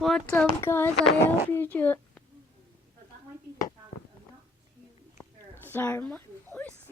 What's up, guys? I hope you do. Sorry, my voice.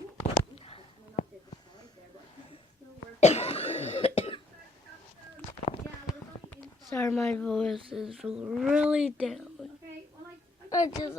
Sorry, my voice is really down. I just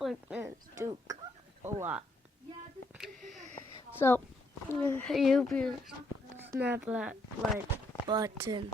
like do a lot. So you snap that like button.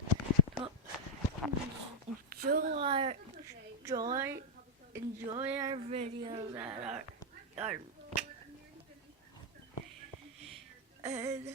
Enjoy our videos that are and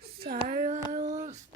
sorry I was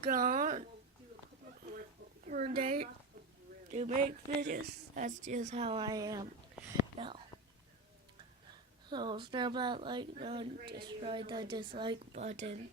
gone for a day to make videos. That's just how I am now. So snap that like button, destroy the dislike button,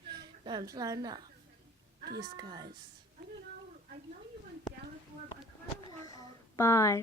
and I'm signing off. Peace, guys. Bye.